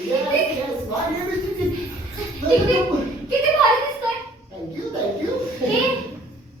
Yes, my name is Titik. किती भारी दिसतोय. Thank you. हे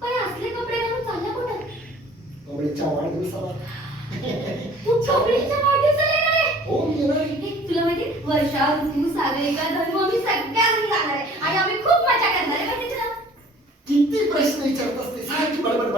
काय असले कपडे घालून चालला कुठं? कबड्डीच्या वाढदिवसाला. तू कपड्याच्या वाढदिवसाला येणार आहे? हो, येणार आहे. हे तुला माहिती वर्षा, ऋतू, सागरिका, धनु आम्ही सगळ्यांनी जाणार आहे आणि आम्ही खूप मजा करणार आहे माहिती तुला? किती प्रश्न विचारत असते सारखी बडबड.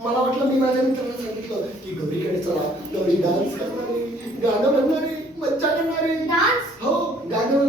मला वाटलं मी माझ्या मित्रांना सांगितलं की गौरीकडे चला, गौरी डान्स करणार आहे, गाणं म्हणणार आहे, मज्जा करणार आहे. डान्स? हो, गाणं.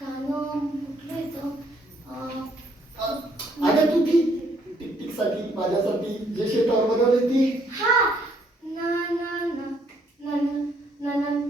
कुठलं येतं? अगं तू ती टिक साठी माझ्यासाठी जे शेतावर बनवले ती. हा ना ना ना ना ना ना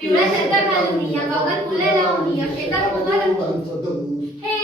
पिवळा शर्ट घालून या गॉगल फुले लावून या शेतात उभा राहून हे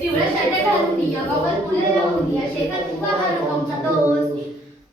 पिवळा शर्ट घालून या गॉगल फुले लावून या शेतात उभा राहून आमचा दोस्त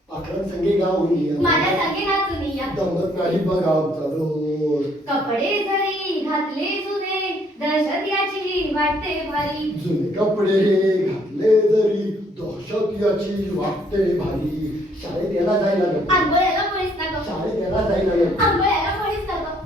पाखरां संगे गाऊन या माझ्या संगे नाचून या दमत नाही बघा आमचा दोस्त कपडे जरी घातले जुने दहशत याची वाटते भारी जुने कपडे घातले जरी दहशत याची वाटते भारी शाळेत यायला जायला नको आंबोळ्याला मुळीच नको शाळेत यायला जायला नको आंबोळ्याला मुळीच नको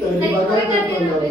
तरी बघा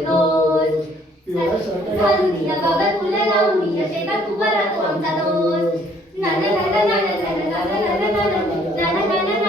दोस्त पिवळा शर्ट घालून या गॉगल फुले लावून या शेतात उभा राहतो आमचा दोस्त ना ना ना ना ना ना ना ना ना ना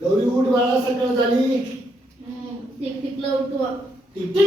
गौरी उठ बाळा सकाळ झाली टिकटिकला उठवा टिक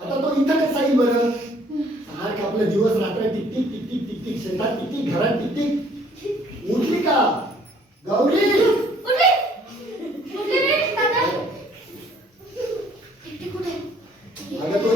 आता तो इथं कसा येईल बरं सारखं आपला दिवस रात्र टिक शेतात टिक घरात टिक उठली का गौरी उठली रे दादा टिकटिक कुठे अगं तो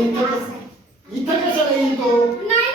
इथं कसा येईल तो नाही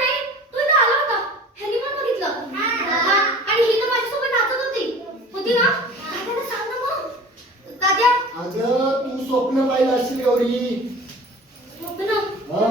तू इथं आला होता ह्यानी पण बघितलं आणि ही तर माझ्यासोबत नाचत होती ना दादाला सांग ना मग दाद्या अगं तू स्वप्न पाहिलं असेल गौरी स्वप्न हा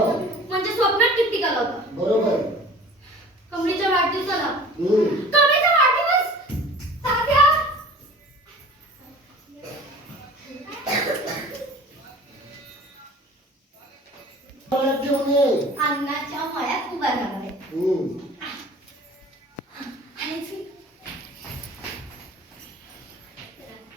म्हणजे स्वप्नात टिकटिक आला होता बरोबर कमळीच्या वाढदिवसाला हम्म. कमळीचा वाढदिवस दाद्या मळ्यात ठेवून ये अन्नाच्या मळ्यात उभा राहणार आहे हम्म.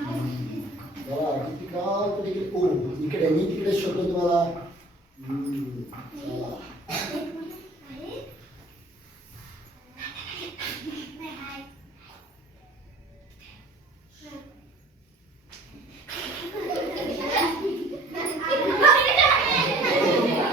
बघा, किती काम कुठे गेली? ओ, इकडे मी तिकडे शोधतो तुम्हाला चला.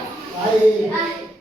काय?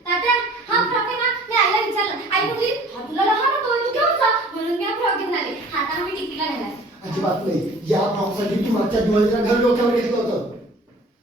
तात्या हा फ्रॉक आहे ना मी आईला विचारलं आई बोलली हा तुला लहान होतो तू घेऊन जा म्हणून मी हा फ्रॉक घेऊन आले हाताने मी टिकटिका नेला अजिबात नाही या फ्रॉकसाठी तू मागच्या दिवाळीला घर डोक्यावर घेतलं होतं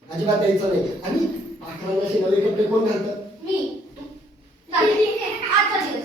अजिबात द्यायचं नाही आणि पाखरांना असे नवे कपडे कोण घालतात मी आजचा दिवस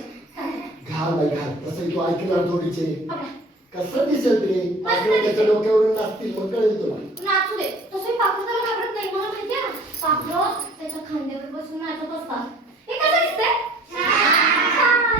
घाल नाही घाल तसं तू ऐकणार थोडीचे आपला कसं दिसेल ते पाखरं त्याच्या डोक्यावरून नाचतील मग कळेल तुला नाचू दे तसंही पाखरू त्याला घाबरत नाही मला माहितीये ना पाखरं त्याच्या खांद्यावर बसून नाचत असतात हे कसं दिसतंय छान.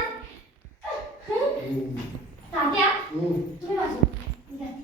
तात्या तुम्ही वाजवा मी जाते.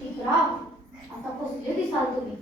टिकराव आता कसले दिसाल तुम्ही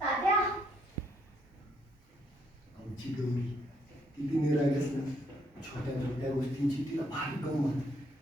तात्या आमची गौरी किती निरागस ना छोट्या छोट्या गोष्टींची तिला भारी गंमत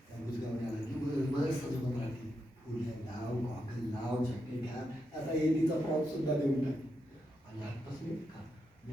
त्या बुजगावण्याला दिवसभर सजवत राहते फुले लाव गॉगल लाव जॅकेट घ्या आता हे तिचा फ्रॉक सुद्धा देऊन टाक आणि आत्ताच का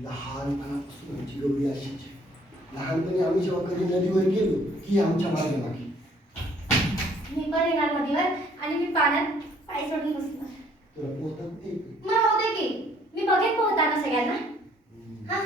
लहानपणापासून आमची गौरी अशीच लहानपणी आम्ही जेव्हा कधी नदीवर गेलो ही आमच्या मागे मागे मी पण येणार नदीवर आणि मी पाण्यात पाय सोडून बसणार तुला पोहतात येत मला होते की मी बघेन पोहताना सगळ्यांना हा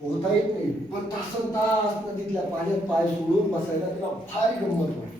पोहता येत नाही पण तासन तास नदीतल्या पाण्यात पाय सोडून बसायला तिला फार गंमत वाटते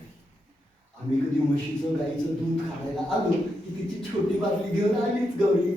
आम्ही कधी म्हशीचं गाईचं दूध काढायला आलो की तिची छोटी बाटली घेऊन आलीच गौरी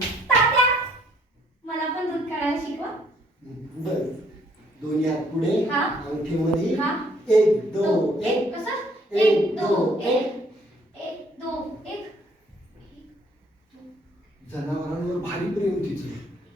बस दोन्ही हात पुढे हा. अंगठीमध्ये हा. 1 2 दो 1 एक कसं 1 2 1 1 2 1. जनावरांवर भारी प्रेम तिचं.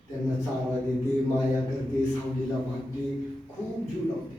त्यांना चारा देते, माया करते, सावलीला बांधते, खूप जीव लावते.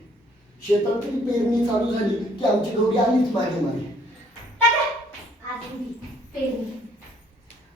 शेतात तरी पेरणी चालू झाली की आमची गौरी आलीच मागे मागे.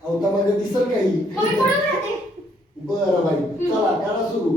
अवता मागे दिसल काही. बरं बाई चला करा सुरू.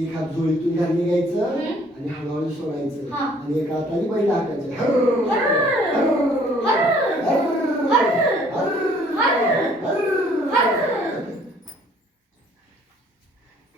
एक हात जोडीतून घालून घ्यायचं आणि हळूहळू सोडायचं आणि एका हाताने बैल हाकायचं.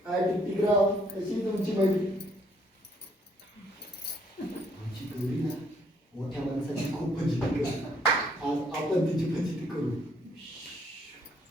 काय टिकटिकराव कशी तुमची मैत्री? आमची गौरी ना मोठ्या माणसाची खूप फजिती करते. आज आपण तिची फजिती करू.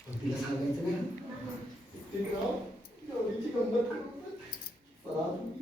पण तिला सांगायचं नाही. टिकटिकराव गौरीची गंमत करू. चला तुम्ही.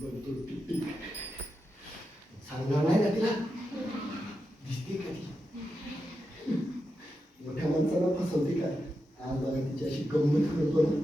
बघतो टिकटिक. सांगणार नाही ना तिला. दिसते का ती? मोठ्या माणसाला फसवते काय? आज बघा तिच्याशी गंमत करतो ना.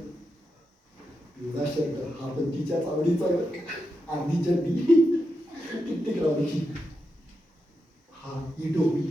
एवढा शब्द हा पण तिच्याच आवडीचा अर्धी चड्डी टिकटिक रावची. हा ही डोबी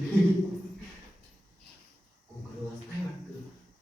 कोकण वाचताय वाटतं.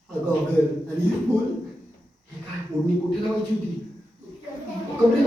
हा गॉगल आणि हे फुल हे काय ओढणी कुठे लावायची होती? कपडे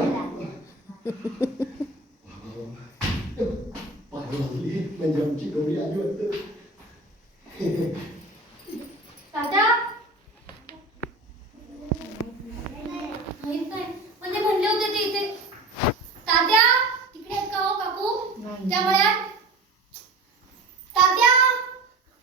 पाणी लावली म्हणजे आमची गौरी आली वाटतं. तात्या माहित नाही म्हणजे म्हणले होते ते इथे. तात्या तिकडे आहेत का हो काकू त्या मळ्यात? तात्या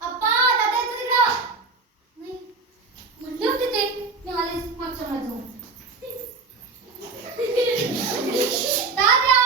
अप्पा तात्या येतो तिकडं. नाही म्हणले होते ते. मी आलेच मागच्या मळ्यात जाऊन. तात्या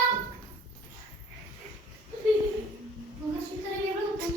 मग शिकलं वेगळं होतं.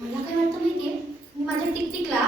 मला काय वाटतं माहितीये मी माझ्या टिकटिकला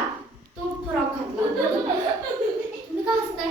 तो फ्रॉक घातला. तुम्ही का हसताय?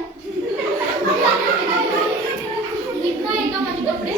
नीट नाही का माझे कपडे?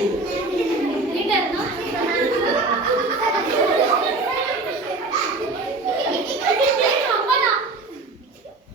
नीट आहेत ना? थांबा ना.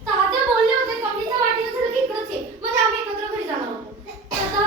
तात्या बोलले होते कपडीच्या वाटीचं झालं की इकडंच ये. म्हणजे आम्ही एकत्र घरी जाणार होतो. आता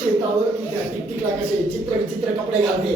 शेतावर तुझ्या टिकटिकला कसे चित्र विचित्र कपडे घालते.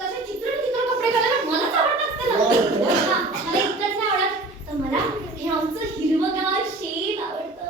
तसे चित्र कपडे घालायला मलाच आवडतात त्याला. मला इतकंच नाही आवडत तर मला हे आमचं हिरवगार शेत आवडतं.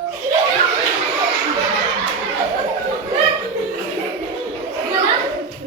मला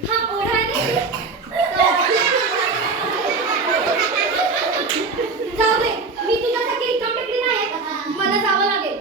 हा ओढा आहे जाऊ दे. मी तुझ्यासाठी रिकाम टेकली नाही. मला जावं लागेल.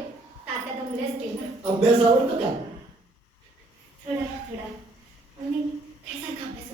तात्या दमले असतील ना. अभ्यास आवडतो का? थोडा थोडा म्हणजे काय सारखा अभ्यास.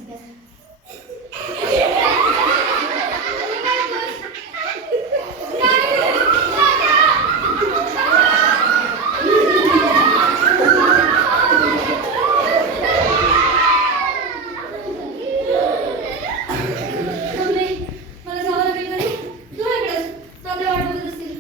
मला जावं लागेल घरी. तू इकडेच तात्या वाट बघत असतील.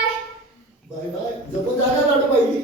बाय बाय बाय जपून जागा काढू बाई.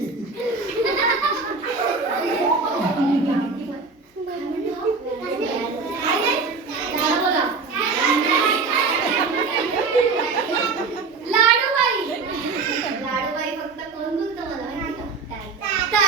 लाडूबाई फक्त कोण बोलतो मला माहिती का? तात्या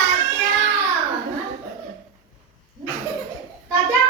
तात्या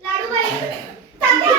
लाडूबाई तात्या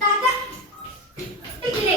तात्या इकडे.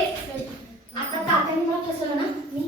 आता तात्याने मला फसवलं ना. मी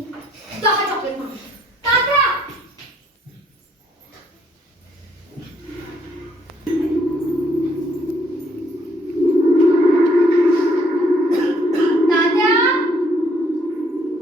10 चॉकलेट मागतो.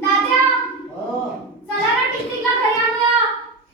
तात्या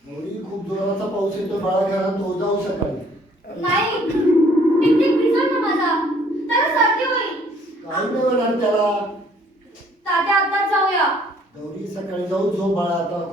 गौरी खूप जोराचा पाऊस येतो बाळा घरात तो जाऊ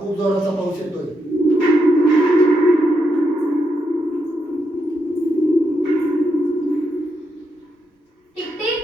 खूप जोराचा पाऊस येतोय. Tick tick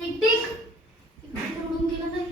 tick tick. इकडे उडून गेला काय?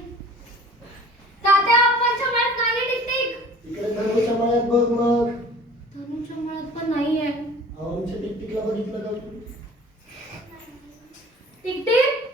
तात्या आप्पांच्या मळ्यात नाहीये टिक टिक. इकडे धनुच्या मळ्यात बघ मग. धनुच्या मळ्यात पण नाहीये. आमच्या टिकटिकला बघितलं का तू? Tick tick.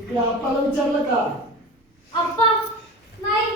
इकडे आप्पाला विचारलं का? आप्पा नाही.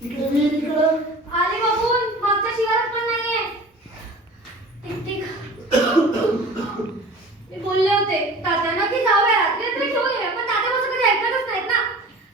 इकडे विहीर इकडं. आले बघून मागच्या शिवारात पण नाहीये. Tick tick. मी बोलले होते तात्यांना की जाऊया रात्री घेऊन येऊया, पण तात्या माझं कधी ऐकतच नाहीत ना.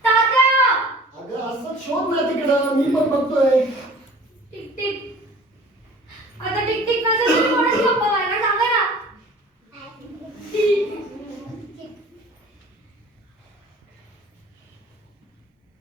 तात्या. अगं असं शोध ना तिकडं, मी पण बघतोय. Tick tick. आता टिक टिक नसेल तर कोणाची गप्पा मारणार सांगा ना.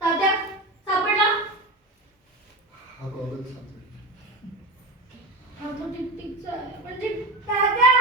तात्या सापडला. हा गॉगल सापडला. हा तो टिक टिकचा आहे. म्हणजे तात्या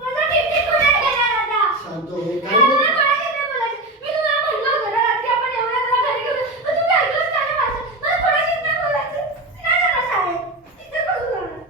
माझा टिक टिक कुठे गेला तात्या? शांत हो, मला काही नाही. कोणाशी नाही बोलायचं. मी तुम्हाला म्हणलं होतं ना रात्री आपण येऊया तुला घरी घेऊन, पण तुम्ही ऐकलंच नाही ना माझं. मला कोणाशीच नाही बोलायचं. मी नाही जाणार शाळेत. तिथे बसून जाणार.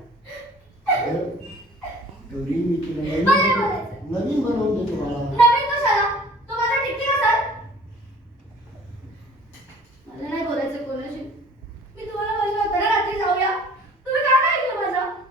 अगं, गौरी मी तुला मला नाही बोलायचं. नवीन बनवून देतो मला. नवीन कशाला? तो माझा टिक टिक असाल. मला नाही बोलायचं कोणाशी. मी तुम्हाला म्हणलं होतं ना रात्री जाऊया. तुम्ही का नाही ऐकलं माझं?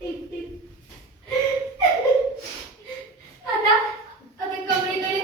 Tick tick. आता कमळीकडे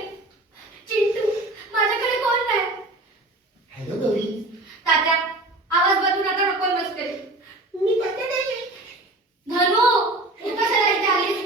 चिंटू, माझ्याकडे कोण नाही. हॅलो गौरी. तात्या आवाज बदलू नका, नको मस्करी. मी तात्या नाही. धनु तू कशाला इथे आलीस?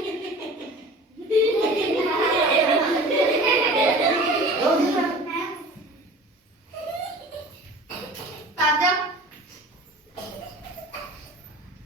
तात्या.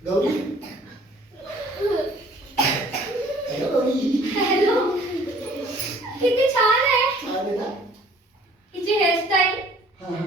गौरी. हॅलो गौरी. हॅलो. किती छान आहे छान आहे ना? हिची हेअरस्टाईल. हा हा.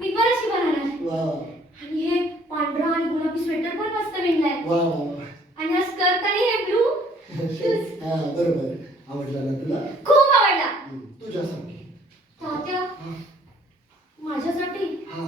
मी पण अशी बनवणार. वा आणि हे पांढरा आणि गुलाबी स्वेटर पण मस्त विणलाय. वा वा. आणि हा स्कर्ट आणि हे ब्लू हा बरोबर. आवडला ना तुला? खूप आवडला. तुझ्यासाठी. तात्या हा माझ्यासाठी. हा.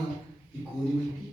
ती कोणी माहिती?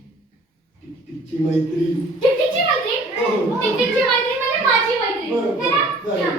टिकटिकची मैत्रीण. टिकटिकची मैत्रीण. हो. टिकटिकची मैत्रीण म्हणजे माझी मैत्रीण. बरोबर, है ना? बरोबर. हा.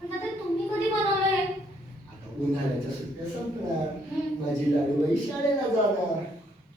पण तात्या तुम्ही कधी बनवलंय? आता उन्हाळ्याच्या सुट्ट्या संपणार. हम्म. माझी लाडूबाई शाळेला जाणार.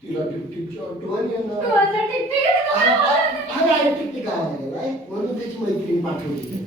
तिला टिकटिकची आठवण येणार. माझं टिकटिक आहे तुम्हाला बोलायचं. हा नाही टिकटिक आवडला आहे म्हणून त्याची मैत्रीण पाठवली.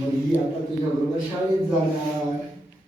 मग ही आता तुझ्या बरोबर शाळेत जाणार.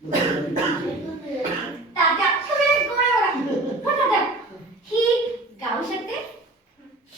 मग तुला टिकटिकची- तात्या तुम्ही गोड बोला. पण तात्या ही गाऊ शकते?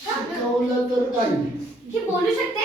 शिकवलं तर काही. ही बोलू शकते?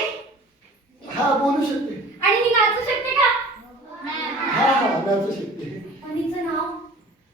हा बोलू शकते. आणि ही नाचू शकते का? हा हा नाचू शकते. आणि हिचं नाव?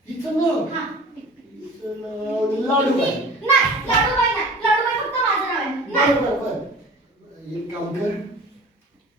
हिचं नाव हा. हिचं नाव लाडूबाई. नाही लाडूबाई नाही. लाडूबाई फक्त माझं नाव आहे. नाही. बरं बरं बरं. एक काम कर.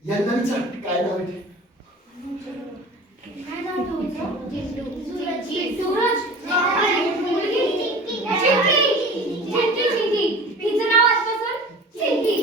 यांना विचार काय नाव आहे ते. काय नाव ठेवायचं? सूरज. मुलगी. चिंकी. चिंकी चिंकी. हिचं नाव आजपासून चिंकी.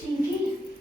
चिंकी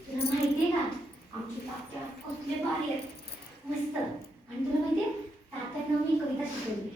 तुला माहितीये का आमची तात्या कसले भारी आहेत. मस्त. आणि तुला माहितीये तात्यांना मी कविता शिकवली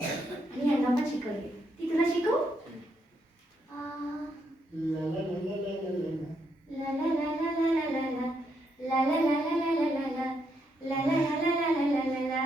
आणि यांना पण शिकवली. ती तुला शिकवू? ला ला ला ला ला ला ला. ला ला ला ला ला ला ला ला. ला ला ला ला ला ला ला ला. ला ला ला ला ला ला ला ला ला.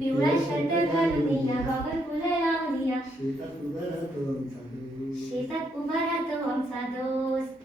पिवळा शर्ट घालून या गॉगल फुलं लावून या. शेतात उभा राहतो आमचा दोस्त. शेतात उभा राहतो आमचा दोस्त.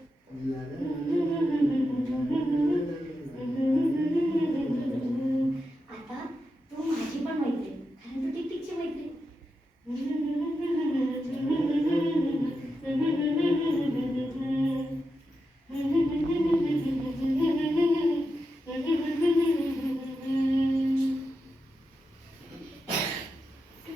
ला ला ला ला